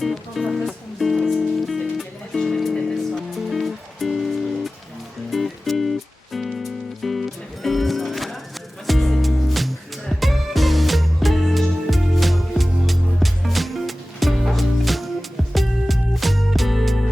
Je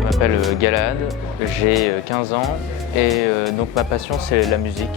m'appelle Galad, j'ai 15 ans et donc ma passion c'est la musique.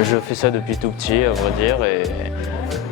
Je fais ça depuis tout petit à vrai dire et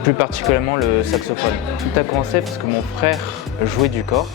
plus particulièrement le saxophone. Tout a commencé parce que mon frère jouait du cor.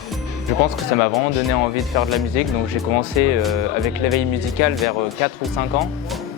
Je pense que ça m'a vraiment donné envie de faire de la musique, donc j'ai commencé avec l'éveil musical vers 4 ou 5 ans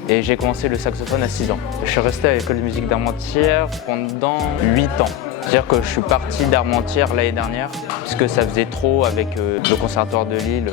et j'ai commencé le saxophone à 6 ans. Je suis resté à l'école de musique d'Armentières pendant 8 ans. C'est-à-dire que je suis parti d'Armentières l'année dernière puisque ça faisait trop avec le conservatoire de Lille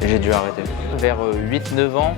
et j'ai dû arrêter. Vers 8-9 ans,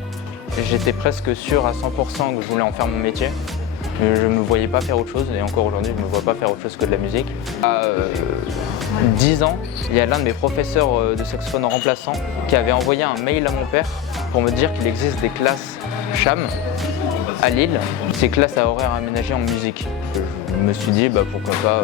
j'étais presque sûr à 100% que je voulais en faire mon métier. Je ne me voyais pas faire autre chose et encore aujourd'hui je ne me vois pas faire autre chose que de la musique. À 10 ans, il y a l'un de mes professeurs de saxophone remplaçant qui avait envoyé un mail à mon père pour me dire qu'il existe des classes CHAM à Lille, ces classes à horaires aménagés en musique. Je me suis dit pourquoi pas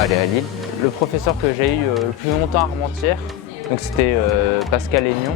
aller à Lille. Le professeur que j'ai eu le plus longtemps à Armentières, c'était Pascal Aignon.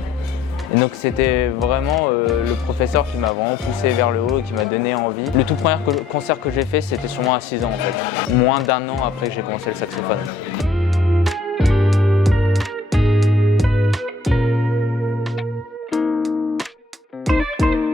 Et donc c'était vraiment le professeur qui m'a vraiment poussé vers le haut et qui m'a donné envie. Le tout premier concert que j'ai fait, c'était sûrement à 6 ans en fait. Moins d'1 an après que j'ai commencé le saxophone.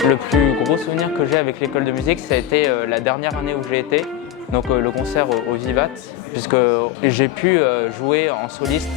Le plus gros souvenir que j'ai avec l'école de musique, ça a été la dernière année où j'ai été. Donc le concert au Vivat, puisque j'ai pu jouer en soliste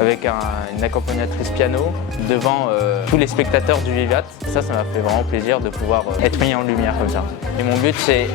avec une accompagnatrice piano devant tous les spectateurs du Vivat. Ça m'a fait vraiment plaisir de pouvoir être mis en lumière comme ça. Et mon but, c'est,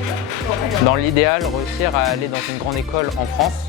dans l'idéal, réussir à aller dans une grande école en France,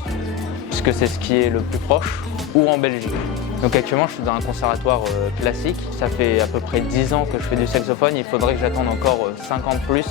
puisque c'est ce qui est le plus proche, ou en Belgique. Donc actuellement, je suis dans un conservatoire classique. Ça fait à peu près 10 ans que je fais du saxophone. Il faudrait que j'attende encore 5 ans de plus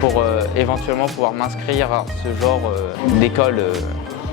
pour éventuellement pouvoir m'inscrire à ce genre d'école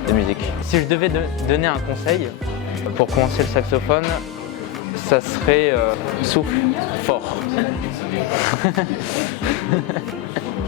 de musique. Si je devais donner un conseil pour commencer le saxophone, ça serait souffle fort.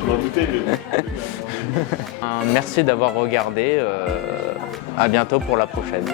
Je m'en doutais, mais... Merci d'avoir regardé. À bientôt pour la prochaine.